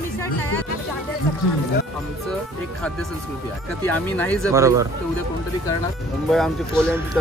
मिसळ तयार. आमचं एक खाद्य संस्कृती आहे का ती आम्ही नाही जपली तर उद्या कोणतरी करणार. मुंबई आमची कोल्यांची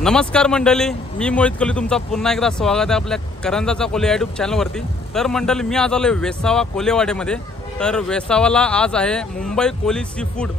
नमस्कार मंडळी, मी मोहित कोहली, तुमचा पुन्हा एकदा स्वागत आहे आपल्या करंजाचा कोले यूट्यूब चॅनलवरती. तर मंडळी, मी आज आलो वेसावा कोलेवाड्यामध्ये. तर वेसावाला आज आहे मुंबई कोली सी फूड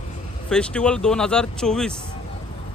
फेस्टिवल 2024.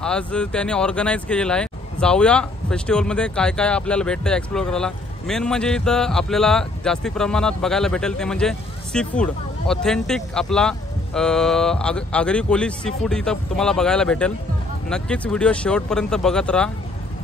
आज त्यांनी ऑर्गनाईज केलेला आहे. जाऊया फेस्टिवलमध्ये काय काय आपल्याला भेटतं एक्सप्लोर करायला. मेन म्हणजे इथं आपल्याला जास्ती प्रमाणात बघायला भेटेल ते म्हणजे सी फूड. ऑथेंटिक आपला आगरी कोली सी फूड इथं तुम्हाला बघायला भेटेल. नक्कीच व्हिडिओ शेवटपर्यंत बघत राहा.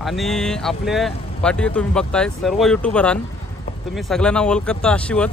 आणि आपले पाठी तुम्ही बघताय सर्व यूट्यूबरांना तुम्ही सगळ्यांना ओळखता अशीवच.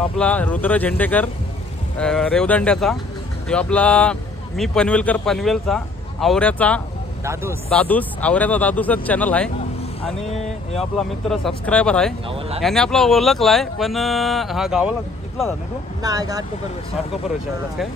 आपला रुद्र झेंडेकर रेवदंड्याचा, आपला मी पनवेलकर पनवेलचा, आवऱ्याचा दादूस आवऱ्याचा दादूसच चॅनल आहे. आणि हे आपला मित्र सबस्क्रायबर आहे, याने आपला ओळखलाय. पण हा गावाला इथला जा ना तू? नाही, घाटकोपर वर्ष काय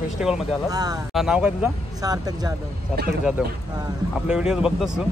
फेस्टिवल मध्ये आला. नाव काय तुझा? सार्थक जाधव. आपले व्हिडिओ बघतोस तू?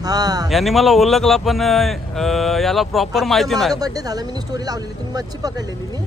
यांनी मला ओळखला पण याला प्रॉपर माहिती नाही. बर्थडे झाला, मी स्टोरी लावलेली, तुम्ही मच्छी पकडलेली मी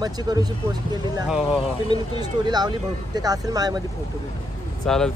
मच्छी करूची पोस्ट केलेला. मी तुझी स्टोरी लावली, बहुतेक असेल माझ्यामध्ये फोटो. चालेल.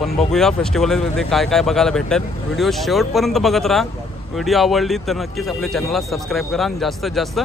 पण बघूया फेस्टिवल मध्ये काय काय बघायला भेटेल. व्हिडिओ शेवटपर्यंत बघत राहा. व्हिडिओ आवडली तर नक्कीच आपल्या चॅनलला सबस्क्राईब करा आणि जास्तीत जास्त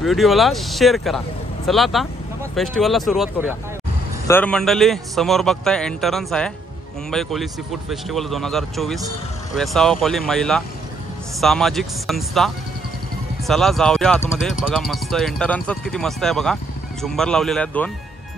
व्हिडिओला शेअर करा. चला आता फेस्टिवलला सुरुवात करूया. तर मंडळी, समोर बघताय एंट्रन्स आहे मुंबई कोली सी फूड फेस्टिवल 2024 वेसावा कोली महिला सामाजिक संस्था. चला जाऊया आतमध्ये. बघा मस्त एंट्रन्सच किती मस्त आहे बघा. झुंबर लावलेले आहेत 2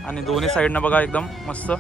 आणि दोन्ही साईडनं बघा एकदम मस्त.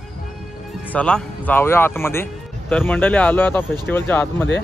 चला जाऊया आतमध्ये. तर मंडळी, आलोय आता फेस्टिवलच्या आतमध्ये.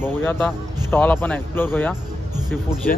बघूया आता स्टॉल आपण एक्सप्लोर करूया सी फूडचे.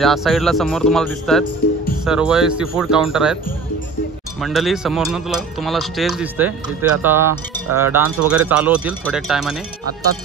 या साईडला समोर तुम्हाला दिसत आहेत सर्व सी फूड काउंटर आहेत. मंडळी, समोरनं तुम्हाला स्टेज दिसतंय. इथे आता डान्स वगैरे चालू होतील थोड्या टायमाने. आत्ताच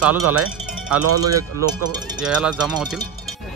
चालू झालाय. हळूहळू लोक यायला जमा होतील.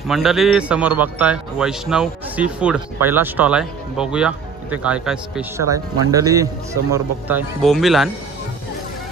मंडळी, समोर बघताय वैष्णव सी फूड पहिला स्टॉल आहे. बघूया इथे काय काय स्पेशल आहे. मंडळी, समोर बघताय बोंबील हान.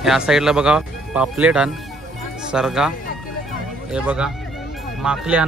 या साईडला बघा पापलेट हान, सरगा, हे बघा माकल्या,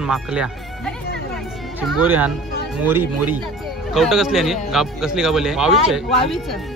चिंबोरी हान, मोरी कवट कसली आहे, कसली गाबोली आहे?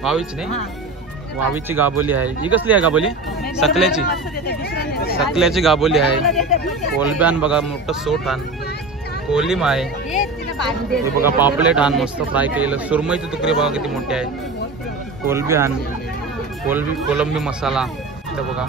वावीच नाही, वावीची गाबोली आहे. ही कसली आहे गाबोली? सकल्याची गाबोली आहे. कोलब्यान बघा मोठं सोट हान, कोलिम आहे. हे बघा पापलेट हान मस्त फ्राय केलेलं. सुरमईची तुकडे बघा किती मोठे आहे. कोलबी हान, कोलंबी मसाला इथं बघा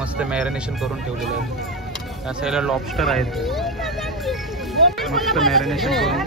मस्त मॅरिनेशन करून ठेवलेलं आहे. या साईडला लॉबस्टर आहेत मस्त मॅरिनेशन करून.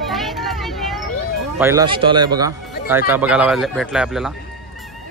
पहिला स्टॉल आहे बघा. काय काय बघायला भेटलाय आपल्याला.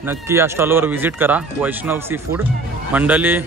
नक्की या स्टॉलवर व्हिजिट करा, वैष्णव सी फूड. मंडळी,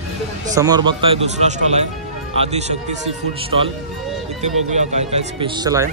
समोर बघताय दुसरा स्टॉल आहे आदिशक्ती सी फूड स्टॉल. इथे बघूया काय काय स्पेशल आहे.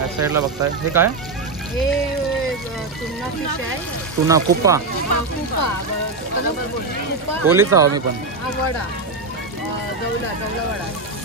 या साईडला बघताय हे काय? टुना कुप्पा कोलीचा आहो मी पण.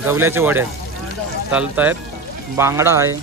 गवल्याचे वडे चालत आहेत. बांगडा आहे,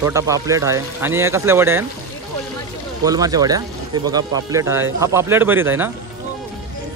छोटा पापलेट आहे. आणि हे कसल्या वड्या आहेत? कोलमाच्या वड्या. ते बघा पापलेट आहे. हा पापलेट भरीत आहे ना?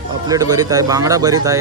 पापलेट भरीत आहे, बांगडा भरीत आहे.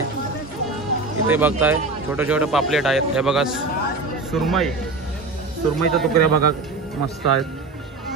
इथे बघताय छोटे पापलेट आहेत. हे बघा सुरमईच्या तुकड्या बघा मस्त आहेत.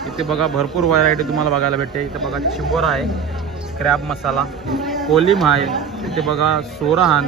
इथे बघा भरपूर व्हरायटी तुम्हाला बघायला भेटते. इथे बघा चिंबोरा आहे, क्रॅब मसाला, कोलिम आहे. इथे बघा सोराहान,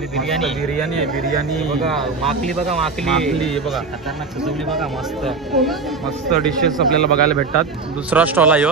बिर्याणी आहे. बिर्याणी बघा, माकली बघा, माकली बघा खतरनाक सजवली बघा. मस्त डिशेस आपल्याला बघायला भेटतात. दुसरा स्टॉल आहे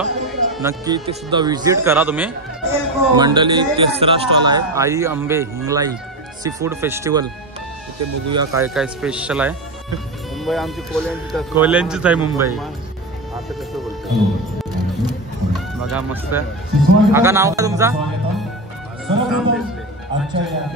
नक्की ते सुद्धा व्हिजिट करा तुम्ही. मंडळी, तिसरा स्टॉल आहे आई अंबे हिंगलाई सी फूड फेस्टिवल. इथे बघूया काय काय स्पेशल आहे. मुंबई आमची कोल्यांचीच आहे मुंबई. असं कसं बोलतो बघा मस्त. काका, नाव का तुमचा?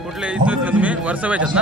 कुठले इथलेच ना तुम्ही? वर्सोव्याच्यात ना?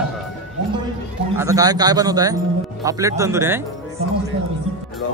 आता काय काय बनवत आहे? पापलेट तंदुरी आहे,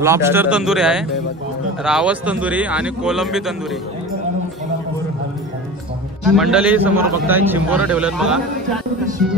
लॉबस्टर तंदुरी आहे, रावस तंदुरी आणि कोलंबी तंदुरी. मंडळी, समोर बघताय चिंबोरं ठेवलं बघा.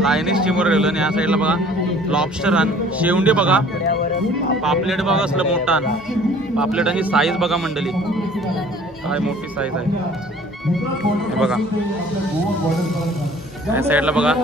लाईनीच चिंबोरं ठेवलं. या साईडला बघा लॉबस्टर आणि शेवंडी बघा पापलेट बघा असलं मोठा, पापलेटांची साईज बघा मंडळी, काय मोठी साईज आहे हे बघा. या साईडला बघा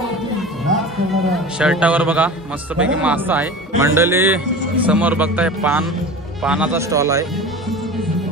शर्टावर बघा मस्तपैकी मासा आहे मंडळी. समोर बघताय पानाचा स्टॉल आहे,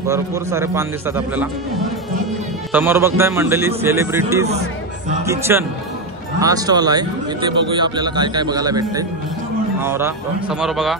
भरपूर सारे पान दिसतात आपल्याला. समोर बघताय मंडळी सेलिब्रिटीज किचन हा स्टॉल आहे. इथे बघूया आपल्याला काय काय बघायला भेटते. मावरा समोर बघा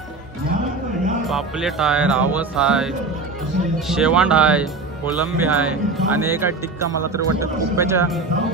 पापलेट आहे, रावस आहे, शेवांड आहे, कोलंबी आहे आणि एका टिक्का मला तरी वाटतं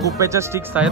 कुप्याच्या स्टिक्स आहेत.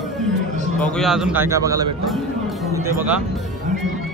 बघूया अजून काय काय बघायला भेटतं. इथे बघा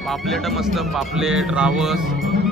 पापलेट, मस्त पापलेट रावस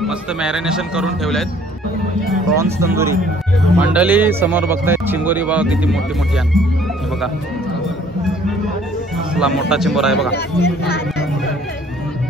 मस्त मॅरिनेशन करून ठेवले आहेत. प्रॉन्स तंदुरी मंडळी. समोर बघताय चिंबोरी बघा किती मोठी मोठी आहे बघा, असला मोठा चिंबोर आहे बघा,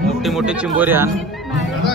मोठी मोठी चिंबोरी आण,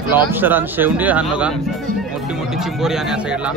लॉबस्टर आण, शेवंडी आण बघा, मोठी मोठी चिंबोरी आण या साईडला.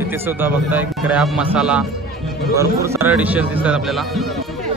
इथे सुद्धा बघताय क्रॅब मसाला, भरपूर सारे डिशेस दिसतात आपल्याला.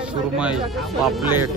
सुरमई, पापलेट.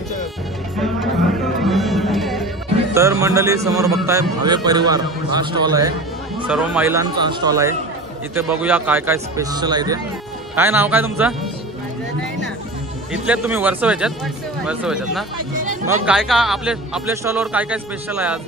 तर मंडळी समोर बघताय भव्य परिवार हा स्टॉल आहे, सर्व महिलांचा स्टॉल आहे. इथे बघूया काय काय स्पेशल आहे. ते काय नाव काय तुमचं? इथले तुम्ही वर्सोव्याच्यात ना? मग काय काय आपल्या स्टॉलवर काय काय स्पेशल आहे आज?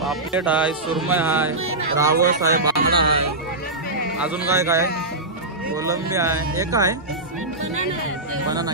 पापलेट आहे, सुरमई आहे, रावस आहे, बांगडा आहे, अजून काय काय कोलंबी आहे, एक आहे बनाना,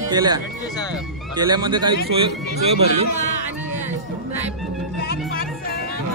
केल्यामध्ये काही सोय भरली,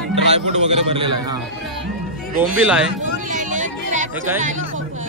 ड्रायफ्रूट वगैरे भरलेला आहे. हा बोंबील आहे, एक आहे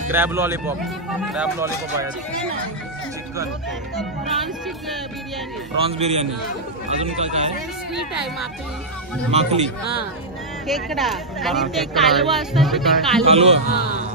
क्रॅब लॉलीपॉप आहे, चिकन, प्रॉन्स बिर्याणी, अजून काय काय स्वीट आहे, माखली, खेकडा आणि ते कालवा असतात ते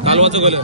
कालवाचं गलं.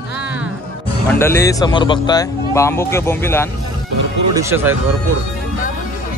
मंडळी समोर बघताय बांबू के बोंबीलान, भरपूर डिशेस आहेत, भरपूर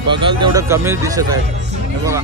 बघाल तेवढं कमी डिशेस आहेत. हे बघा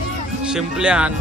शिंपल्यान,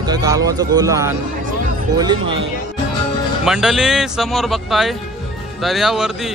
इकडे कालवाचं गोलान, कोलिम आहे. मंडळी समोर बघताय दर्यावर्दी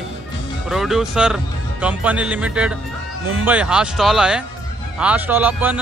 प्रोड्युसर कंपनी लिमिटेड मुंबई हा स्टॉल आहे. हा स्टॉल आपण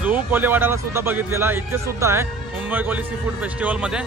जुहू कोलीवाड्याला सुद्धा बघितलेला, इथे सुद्धा आहे मुंबई कोली सी फूड फेस्टिवल मध्ये.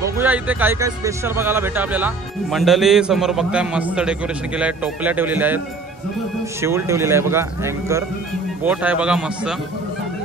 बघूया इथे काय काय स्पेशल बघायला भेटा आपल्याला. मंडळी समोर बघताय मस्त डेकोरेशन केलं आहे, टोपल्या ठेवलेल्या आहेत, शिवूल ठेवलेला आहे बघा, अँकर बोट आहे बघा मस्त,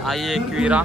आई एकविरा,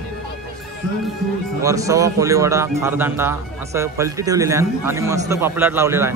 वर्सोवा, कोलीवाडा, खारदांडा असं पलटी ठेवलेली आहे आणि मस्त पापलाट लावलेला आहे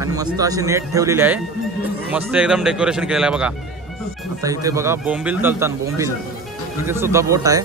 आणि मस्त अशी नेट ठेवलेली आहे, मस्त एकदम डेकोरेशन केलेलं आहे बघा. आता इथे बघा बोंबील तलतान, बोंबील इथे सुद्धा बोट आहे,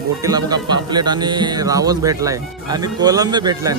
बोटीला बघा पापलेट आणि रावस भेटलाय आणि कोलंबी भेटलाय.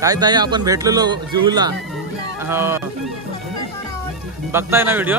काय ताई आपण भेटलेलो जुहूला, बघताय ना व्हिडिओ?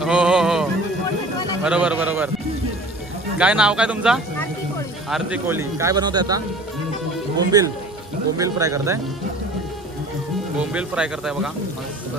हो हो हो बरोबर. काय नाव काय तुमचा? आरती कोहली. काय बनवताय आता? बोंबील फ्राय करताय, बोंबील फ्राय करताय बघा मस्त.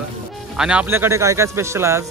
आणि आपल्याकडे काय काय स्पेशल आहे आज?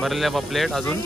भरलेला पापलेट, अजून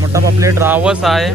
मोठा पापलेट, रावस आहे,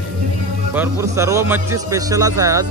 भरपूर सर्व मच्छी स्पेशलच आहे आज.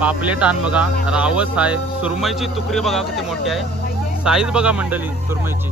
पापलेट आण बघा, रावस आहे, सुरमईची तुकडी बघा किती मोठी आहे, साईज बघा मंडळी सुरमईची.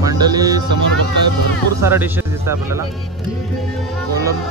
मंडळी समोर बघताय भरपूर साऱ्या डिशेस दिसतात आपल्याला.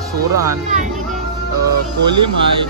सोरान, कोलिम आहे,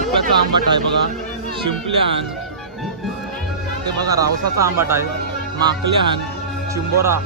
उपाचा आंबाट आहे बघा, शिंपल्यान, ते बघा रावसाचा आंबाट आहे, माकल्यान, चिंबोरा,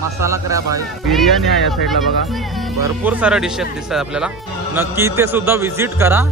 मसाला क्रॅब आहे, बिर्याणी आहे या साईडला बघा. भरपूर साऱ्या डिशेस दिसतात आपल्याला, नक्की इथे सुद्धा व्हिजिट करा.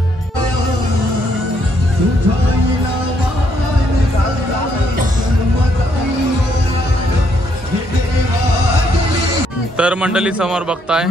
तर मंडळी समोर बघताय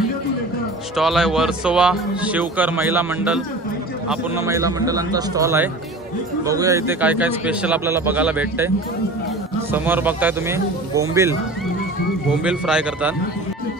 स्टॉल आहे वर्सोवा शिवकर महिला मंडळ, हा पूर्ण महिला मंडळांचा स्टॉल आहे. बघूया इथे काय काय स्पेशल आपल्याला बघायला भेटतंय. समोर बघताय तुम्ही बोंबील फ्राय करतात.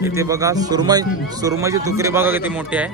इथे बघा सुरमईची तुकडी बघा किती मोठी आहे,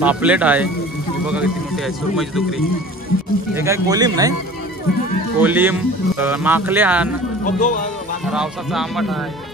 पापलेट आहे बघा किती मोठी आहे सुरमईची तुकडी. हे काय कोलिम नाही, कोलिम, माखल्यान, रावसाचा आंबाट आहे,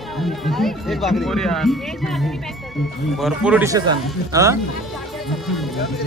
भरपूर डिशेस आहे.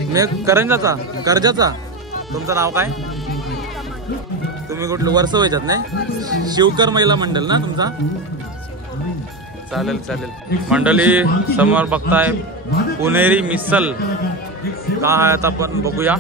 मी करंजाचा तुमचं नाव काय? तुम्ही कुठलं वर्ष व्हायच्यात नाही? शिवकर महिला मंडळ ना तुमचा? चालेल चालेल. मंडळी समोर बघताय पुणेरी मिसल काय आता आपण बघूया.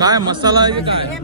काय मसाला आहे काय?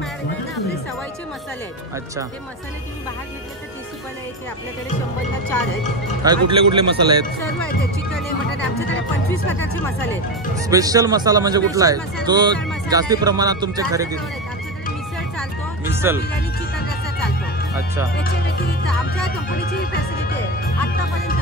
आपले सवाईचे मसाले आहेत. अच्छा. हे मसाले तुम्ही बाहेर घेतले तर 30 रुपयाला येते. आपल्याकडे 100ला 4 आहेत. काय कुठले कुठले मसाले आहेत? सर्व आहेत. चिकन आहे, मटन. आमच्याकडे 25 प्रकारचे मसाले आहेत. स्पेशल मसाला म्हणजे कुठला आहे तो जास्ती प्रमाणात तुमच्या खरेदीत? आमच्याकडे मिसळ चालतो. मिसळ आणि चिकन रस्सा चालतो. अच्छा. याच्या व्यतिरिक्त आमच्या कंपनीची फॅसिलिटी आहे. आतापर्यंत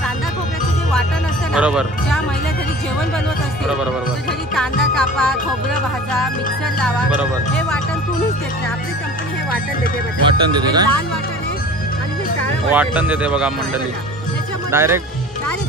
कांदा खोबऱ्याचे जे वाटण असतं ना, बरोबर. ज्या महिला घरी जेवण बनवत असते बरोबर बरोबर. घरी कांदा कापा, खोबरं भाजा, मिक्सर लावा, बरोबर. हे वाटण तुम्हीच देत नाही. आपली कंपनी हे वाटण देते. वाटण देते काय? लाल वाटण आहे आणि हे काळं वाटण देते बघा मंडळी. त्याच्यामध्ये डायरेक्ट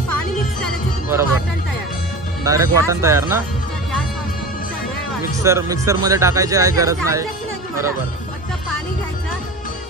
पाणी मिक्स करायचं. तुमचं बरोबर. वाटण तयार. डायरेक्ट वाटण तयार ना? तुमचा गॅस वाचतो, तुमचा वेळ वाचतो. मिक्सर मध्ये टाकायची काही गरज नाही. तुम्हाला. बरोबर. फक्त पाणी घ्यायचं.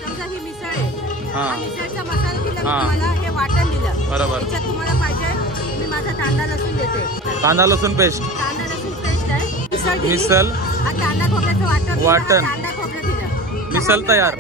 समजा ही मिसळ आहे, हा. मिसळचा मसाला दिला, हा. तुम्हाला हे वाटण दिलं. बरोबर. त्याच्यात तुम्हाला पाहिजे मी माझा कांदा लसूण देते. कांदा लसूण पेस्ट. कांदा लसूण पेस्ट आहे. मिसल. हा कांदा खोबऱ्याचं वाटण. वाटण. कांदा खोबरं दिलं. मिसल तयार.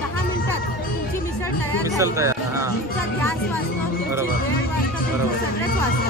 10 मिनिटात तुमची मिसळ तयार. मिसल तयार. हा. तुमचा गॅस वाचतो, तुमची बरोबर. वेळ वाचतो, बरोबर. तुमचं सगळंच वाचतं.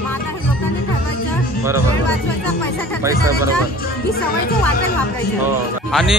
मग आता हे लोकांनी ठरवायचं. बरोबर. वेळ वाचवायचा, पैसा खर्च पैसा, करायचा, बरोबर. की सवयीचं वाटण वापरायचं. हो. आणि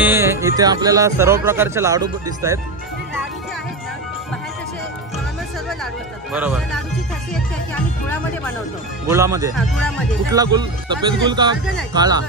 इथे आपल्याला सर्व प्रकारचे लाडू दिसत आहेत. लाडू जे आहेत ना, बाहेर कसे नॉर्मल सर्व लाडू असतात. बरोबर. त्या लाडूची खासियत काय की आम्ही गुळामध्ये बनवतो. गुळामध्ये? हा, गुळामध्ये. कुठला गुळ? सफेद गुळ का काळा?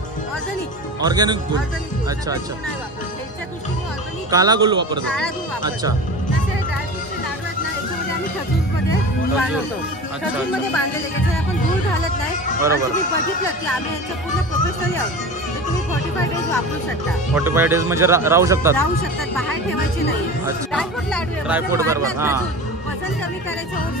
ऑर्गॅनिक. ऑर्गॅनिक गुळ. ऑर्गॅनिक. अच्छा अच्छा. नाही वापरत. हेल्थच्या दृष्टीने ऑर्गॅनिक काला गुळ वापरतो. काळा गुळ वापरतो. अच्छा. तसे ड्रायफ्रूटचे लाडू आहेत ना, याच्यामध्ये आम्ही खजूरमध्ये बांधतो. अच्छा. खजूरमध्ये बांधलेले, याच्यात आपण गुळ घालत नाही. बरोबर. आणि तुम्ही बघितलं की आम्ही याचं पूर्ण प्रोफेशनल आहोत. तर तुम्ही 45 डेज वापरू शकता. 45 डेज म्हणजे राहू शकतात. राहू शकतात, बाहेर ठेवायची नाही. अच्छा. ड्रायफ्रूट लाडू आहे. ड्रायफ्रूट वजन बरोबर. वाढणार, हा. वजन कमी करायचं. ओट्स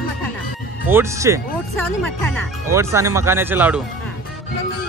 मखाना. ओट्सचे? ओट्स आणि मखाना. ओट्स आणि मखाण्याचे लाडू. हा.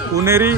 पुणेरी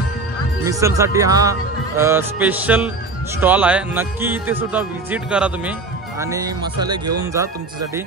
मिसलसाठी हा स्पेशल स्टॉल आहे. नक्की इथे सुद्धा व्हिजिट करा तुम्ही आणि मसाले घेऊन जा तुमच्यासाठी.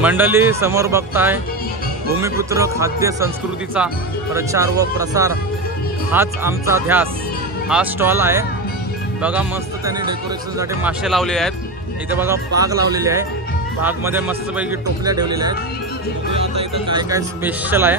मंडळी समोर बघताय भूमिपुत्र खाद्य संस्कृतीचा प्रचार व प्रसार हाच आमचा ध्यास. हा स्टॉल आहे बघा. मस्त त्यांनी डेकोरेशनसाठी मासे लावले आहेत. इथे बघा पाग लावलेले आहे. पागमध्ये मस्तपैकी टोपल्या ठेवलेल्या आहेत. आता इथं काय काय स्पेशल आहे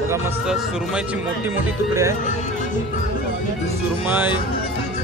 बघा. मस्त सुरमईची मोठी मोठी तुकडे आहे. सुरमई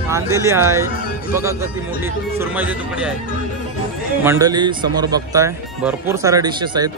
आंदेली आहे बघा. कधी मोठी सुरमईची तुकडी आहे. मंडळी समोर बघताय भरपूर साऱ्या डिशेस आहेत.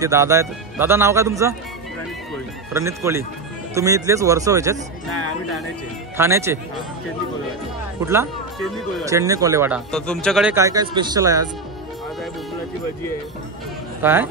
ते दादा आहेत. दादा नाव काय तुमचं? प्रणित कोळी. तुम्ही इथलेच वर्ष व्हायचेच? ठाण्याचे? कुठला? चेन्नई कोलेवाडा. तर तुमच्याकडे काय काय स्पेशल आहे आज? बोंबलाची भजी आहे. काय?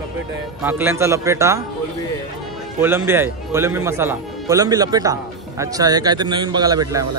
लपेट आहे. माकल्यांचा लपेटा. कोलबी आहे. कोलंबी आहे. कोलंबी मसाला. कोलंबी लपेटा. अच्छा. हे काहीतरी नवीन बघायला भेटलंय मला.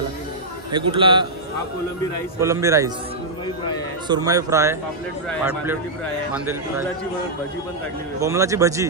हे कुठला? हा कोलंबी राईस. कोलंबी राईस. सुरमई फ्राय आहे. सुरमई फ्राय. पापलेट फ्राय. पापलेट फ्राय आहे. मांदेली फ्राय. बोंबलाची भजी पण काढली. बोंबलाची भजी.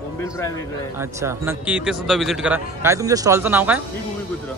बोंबील फ्राय वेगळे आहे. अच्छा. नक्की इथे सुद्धा व्हिजिट करा. काय तुमच्या स्टॉलचं नाव काय? मी भूमिपुत्र.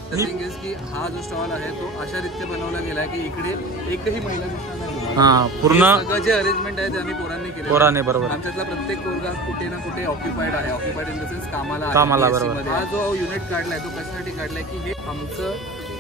की हा जो स्टॉल आहे तो अशा रीत्या बनवला गेला की इकडे एकही महिला दिसणार नाही. हा. पूर्ण सगळं जे अरेंजमेंट आहे ते आम्ही पोरांनी केलं. पोराने. बरोबर. आमच्यातला प्रत्येक पोरगा कुठे ना कुठे ऑक्युपाईड आहे. ऑक्युपाईड इन द सेन्स कामाला आहे. कामाला, BSc बरोबर. मध्ये. हा जो युनिट काढलाय तो कशासाठी काढलाय की हे आमचं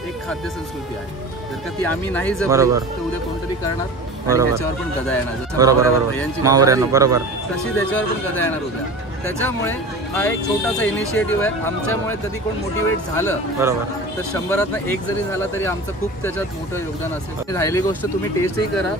एक खाद्य संस्कृती आहे. जर का ती आम्ही नाही जपली बरोबर. तर उद्या कोणतरी करणार आणि बरोबर. त्याच्यावर पण गदा येणार. जसं बरोबर मावळ्यावर बरोबर. भैयांची गदा मावऱ्यांना. आली, बरोबर. तशी त्याच्यावर पण गदा येणार उद्या. त्याच्यामुळे हा एक छोटासा इनिशिएटिव्ह आहे. आमच्यामुळे कधी कोण मोटिवेट झालं बरोबर तर 100तनं 1 जरी झाला तरी आमचं खूप त्याच्यात मोठं योगदान असेल. राहिली गोष्ट तुम्ही टेस्टही करा.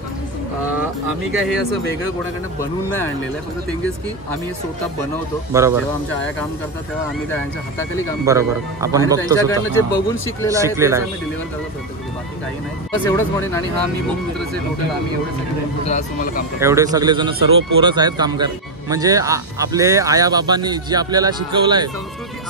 आम्ही काय हे असं वेगळं कोणाकडनं बनवून नाही आणलेलं आहे. फक्त थिंग इज की आम्ही हे स्वतः बनवतो. बरोबर. जेव्हा आमच्या आया काम करतात तेव्हा आम्ही त्यांच्या हाताखाली काम बरोबर. आपण बघतो त्यांच्याकडनं जे स्वतः. बघून शिकलेलं आहे शिकलेलं तेच आहे. आम्ही डिलिव्हर करतो प्रत्येक. बाकी काही नाही. बस एवढंच म्हणेन. आणि हा मी भूमिपुत्रचे टोटल आम्ही एवढे सगळे टोटल आज तुम्हाला काम करतो. एवढे सगळे जण सर्व पोरच आहेत कामगार. म्हणजे आपले आया बाबांनी जी आपल्याला शिकवलंय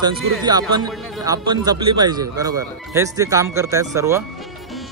संस्कृती आपण जपली पाहिजे. बरोबर. हेच ते काम करतायत सर्व.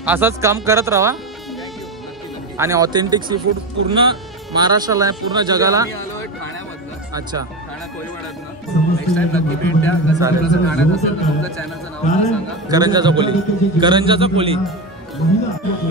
असंच काम करत राहा. आणि ऑथेंटिक सी फूड पूर्ण महाराष्ट्राला आहे, पूर्ण जगाला. आम्ही आलोय ठाण्यामधनं. अच्छा. ठाणा कोळीवाड्यातनं. नेक्स्ट टाइम नक्की भेट द्या. जर ठाण्यात असेल तर तुमच्या चॅनलचं नाव मला सांगा. करंजाचा कोली. करंजाचा कोली.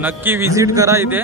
नक्की व्हिजिट करा इथे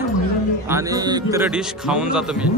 आणि इतर डिश खाऊन जातो मी.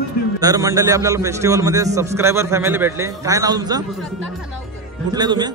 तर मंडळी आपल्याला फेस्टिवल मध्ये सबस्क्रायबर फॅमिली भेटले. काय नाव तुमचं? कुठले तुम्ही?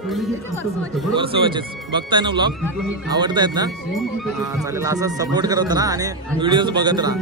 वर्सोवाचेच. बघताय ना ब्लॉग? आवडतायत ना? हा चालेल, असं सपोर्ट करत राहा आणि व्हिडिओज बघत राहा.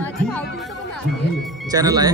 चॅनल आहे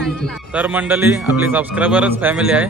तर मंडळी आपली सबस्क्रायबरच फॅमिली आहे.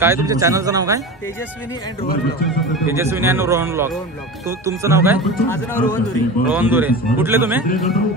काय तुमच्या चॅनलचं नाव काय? Tejaswini and Rohan blog. तेजस्विनी आणि रोहन ब्लॉग. तुमचं नाव काय? माझं नाव रोहन दुरी. रोहन दुरे. कुठले तुम्ही?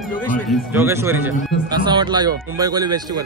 योगेश्वरी. जोगेश्वरीचे. कसा वाटला यो मुंबई कोली फेस्टिवल?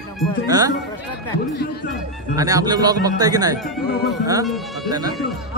आणि आपले ब्लॉग बघताय की नाही? बघताय ना?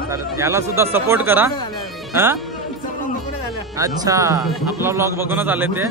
चालेल, याला सुद्धा सपोर्ट करा. अच्छा, आपला ब्लॉग बघूनच आले ते,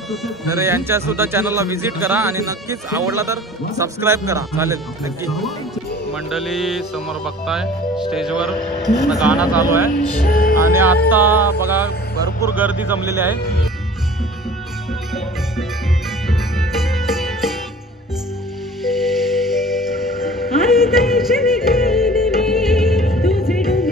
तर यांच्या सुद्धा चॅनलला व्हिजिट करा आणि नक्कीच आवडला तर सबस्क्राईब करा. चालेल नक्की. मंडळी समोर बघताय स्टेजवर गाणं चालू आहे आणि आता बघा भरपूर गर्दी जमलेली आहे.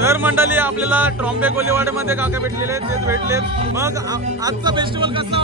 तर मंडळी आपल्याला ट्रॉम्बे कोलीवाड्यामध्ये काका भेटलेले तेच भेटलेत. मग आजचा फेस्टिवल कसा?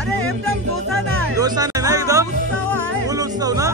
अरे एकदम दोसान आहे. दोसान आहे ना? एकदम उत्सव आहे. फुल उत्सव ना?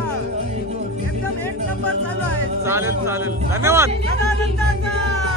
एकदम एक नंबर चालू आहे. चालेल चालेल, धन्यवाद. सदानंदाचा.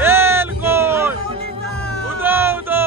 एलकोट उदो उदो.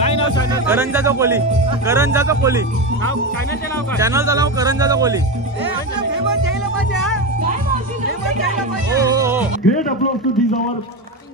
काय नाव चॅनल? करंजाचा कोली. करंजाचा कोली. चॅनलचे नाव काय? चॅनलचं नाव करंजाचा कोली. हे आपलं फेमस यायला पाहिजे हा. फेमस यायला पाहिजे. हो हो हो. Great applause to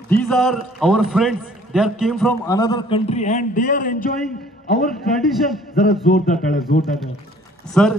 these are our friends. They are came from another country and they are enjoying our tradition. जरा जोरदार टाळ्या, जोरदार टाळ्या. Sir,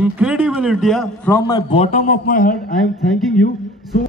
incredible India. From my bottom of my heart, I am thanking you. So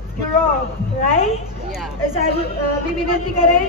right. मी विनंती करेन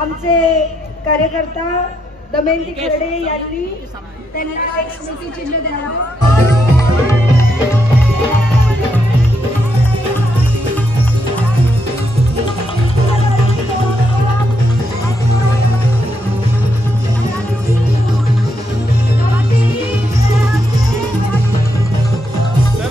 आमचे कार्यकर्ता दमयंती खर्डे यांनी त्यांना एक स्मृती चिन्ह द्यावं.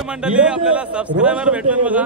मंडळी आपल्याला सबस्क्रायबर भेटून बघा.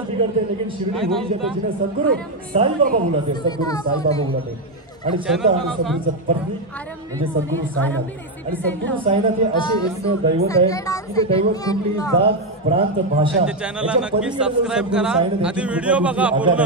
सद्गुरू साईबाबा बोलाते, सद्गुरू साईबाबा बोलाते आणि स्वतः सद्गुरूचं पत्नी म्हणजे सद्गुरू साईनाथ. आणि सद्गुरू साईनाथ हे असे एक दैवत आहे की ते दैवत कुठली जात प्रांत भाषा चॅनलला नक्की सबस्क्राईब करा. आधी व्हिडिओ बघा पूर्ण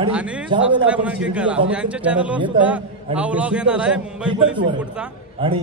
आणि सबस्क्राईब नक्की करा. यांच्या चॅनलवर सुद्धा हा व्लॉग येणार आहे मुंबई पोलीस रिपोर्टचा.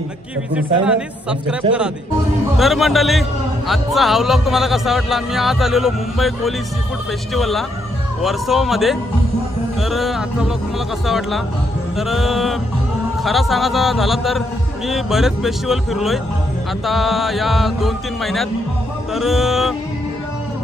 नक्की विजिट करा आणि सबस्क्राईब करा आधी. तर मंडळी आजचा हा व्लॉग तुम्हाला कसा वाटला? मी आज आलेलो मुंबई कोली सी फूड फेस्टिवलला वर्सोवामध्ये. तर आजचा व्लॉग तुम्हाला कसा वाटला? तर खरा सांगायचा झाला तर मी बरेच फेस्टिवल फिरलोय आता या 2-3 महिन्यात. तर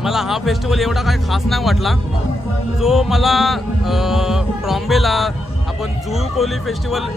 मला हा फेस्टिवल एवढा काही खास नाही वाटला जो मला ट्रॉम्बेला आपण जुहू कोली फेस्टिवल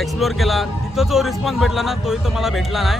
एक्सप्लोअर केला तिथं जो रिस्पॉन्स भेटला ना तो इथं मला भेटला नाही.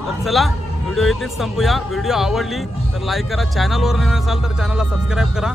तर चला व्हिडिओ इथेच संपूया. व्हिडिओ आवडली तर लाईक करा, चॅनलवर नवीन असाल तर चॅनलला सबस्क्राईब करा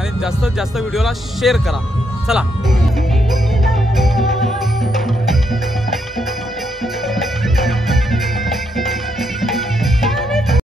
आणि जास्तीत जास्त व्हिडिओला शेअर करा. चला.